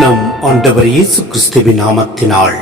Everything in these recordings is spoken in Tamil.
நம் ஆண்டவர் இயேசு கிறிஸ்துவின் நாமத்தினால்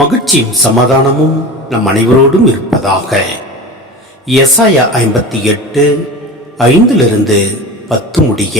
மகிழ்ச்சியும் சமாதானமும் நம் அனைவரோடும் இருப்பதாக. எசாயா 58:5 முடிய,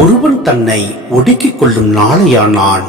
ஒருவன் தன்னை ஒடுக்கிக் கொள்ளும் நாளையானான்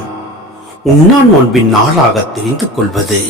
உண்ணா நோன்பின் நாளாக தெரிந்து கொள்வது.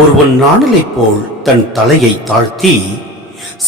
ஒருவன் நாணலை போல் தன் தலையை தாழ்த்தி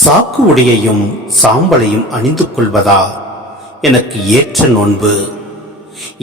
சாக்கு உடையையும் சாம்பலையும் அணிந்து கொள்வதா எனக்கு ஏற்ற நோன்பு?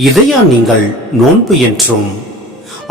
இதையா நீங்கள் நோன்பு என்றும்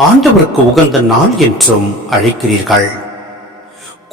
ஆண்டவருக்கு உகந்த நாள் என்றும் அழைக்கிறீர்கள்?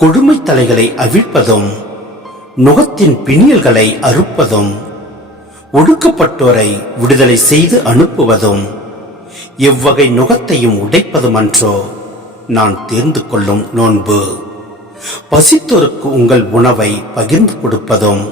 கொடுமை தலைகளை அவிழ்ப்பதும் நுகத்தின் பிணியல்களை அறுப்பதும் ஒடுக்கப்பட்டோரை விடுதலை செய்து அனுப்புவதும் எவ்வகை நுகத்தையும் உடைப்பதுமன்றோ நான் தேர்ந்து கொள்ளும் நோன்பு. பசித்தோருக்கு உங்கள் உணவை பகிர்ந்து கொடுப்பதும்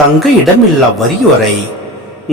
தங்க இடமில்லா வறியோரை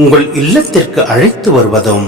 உங்கள் இல்லத்திற்கு அழைத்து வருவதும்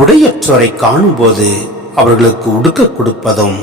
உடையற்றோரை காணும்போது அவர்களுக்கு உடுக்க கொடுப்பதும்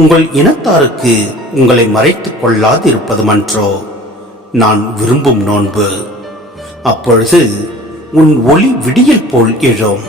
உங்கள் இனத்தாருக்கு உங்களை மறைத்துக் கொள்ளாதிருப்பதுமன்றோ நான் விரும்பும் நோன்பு. அப்பொழுது உன் ஒளி விடியல் போல் எழும்,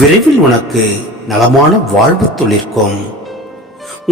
விரைவில் உனக்கு நலமான வாழ்வு துளிர்க்கும்,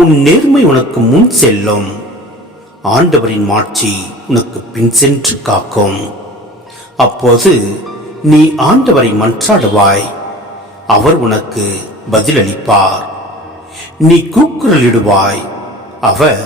உன் நேர்மை உனக்கு முன் செல்லும், ஆண்டவரின் மாட்சி உனக்கு பின் சென்று காக்கும். அப்போது நீ ஆண்டவரை மன்றாடுவாய், அவர் உனக்கு பதிலளிப்பார். நீ கூக்குரலிடுவாய், அவர்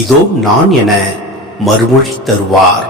இதோ நான் என மறுமொழி தருவார்.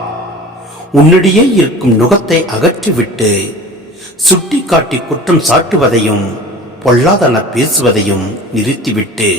உன்னிடையே இருக்கும் நுகத்தை அகற்றிவிட்டு சுட்டி காட்டி குற்றம் சாட்டுவதையும் பொல்லாதன பேசுவதையும் நிறுத்திவிட்டு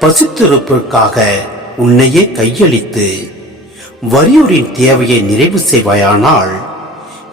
பசித்திருப்பதற்காக உன்னையே கையளித்து வறியோரின் தேவையை நிறைவு செய்வாயானால்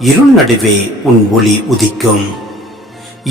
இருள் நடுவே உன் ஒளி உதிக்கும்,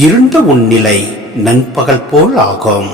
இருண்ட உன் நிலை நண்பகல் போல் ஆகும்.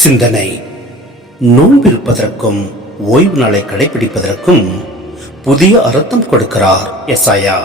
சிந்தனை: நோன்பிருப்பதற்கும் ஓய்வு நாளை கடைபிடிப்பதற்கும் புதிய அர்த்தம் கொடுக்கிறார் எசாயா.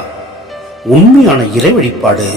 உண்மையான இறை வழிபாடு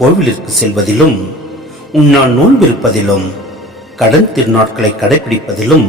கோவிலிற்கு செல்வதிலும் உண்ணா நோன்பிருப்பதிலும் கடன் திருநாட்களை கடைபிடிப்பதிலும்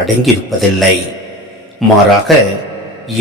அடங்கியிருப்பதில்லை. மாறாக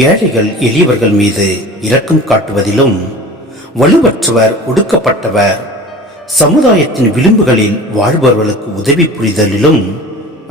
ஏழைகள் எளியவர்கள் மீது இரக்கம் காட்டுவதிலும் வலுவற்றவர் ஒடுக்கப்பட்டவர் சமுதாயத்தின் விளிம்புகளில் வாழ்பவர்களுக்கு உதவி புரிதலிலும்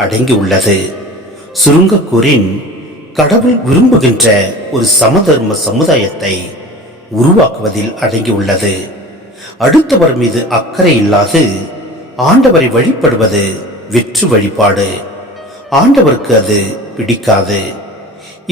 அடங்கியுள்ளது. சுருங்க கூறின், கடவுள் விரும்புகின்ற ஒரு சமதர்ம சமுதாயத்தை உருவாக்குவதில் அடங்கியுள்ளது. அடுத்தவர் மீது அக்கறை இல்லாது ஆண்டவரை வழிபடுவது வெற்று வழிபாடு. ஆண்டவருக்கு அது பிடிக்காது.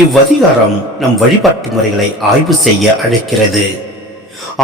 இவ்வதிகாரம் நம் வழிபாட்டு முறைகளை ஆய்வு செய்ய அழைக்கிறது.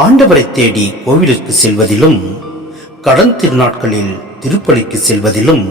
ஆண்டவரை தேடி கோவிலுக்கு செல்வதிலும் கடன் திருநாட்களில் திருப்பலிக்கு செல்வதிலும்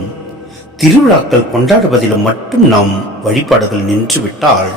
திருவிழாக்கள் கொண்டாடுவதிலும் மட்டும் நாம் வழிபாடுகள் நின்றுவிட்டால்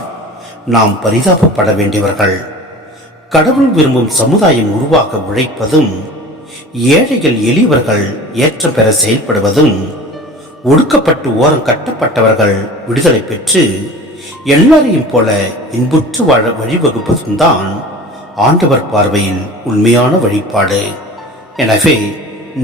நாம் பரிதாபப்பட வேண்டியவர்கள். கடவுள் விரும்பும் சமுதாயம் உருவாக உழைப்பதும் ஏழைகள் எளியவர்கள் ஏற்றம் பெற செயல்படுவதும் ஒடுக்கப்பட்டு ஓரம் கட்டப்பட்டவர்கள் விடுதலை பெற்று எல்லாரையும் போல இன்புற்று வாழ வழிவகுப்பதும் தான் ஆண்டவர் பார்வையில் உண்மையான வழிபாடு. எனவே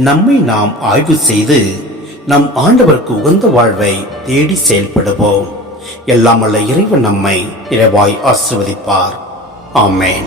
நம்மை நாம் ஆய்வு செய்து நம் ஆண்டவருக்கு உகந்த வாழ்வை தேடி செயல்படுவோம். எல்லாம் வல்ல இறைவன் நம்மை நிறைவாய் ஆசீர்வதிப்பார். ஆமென்.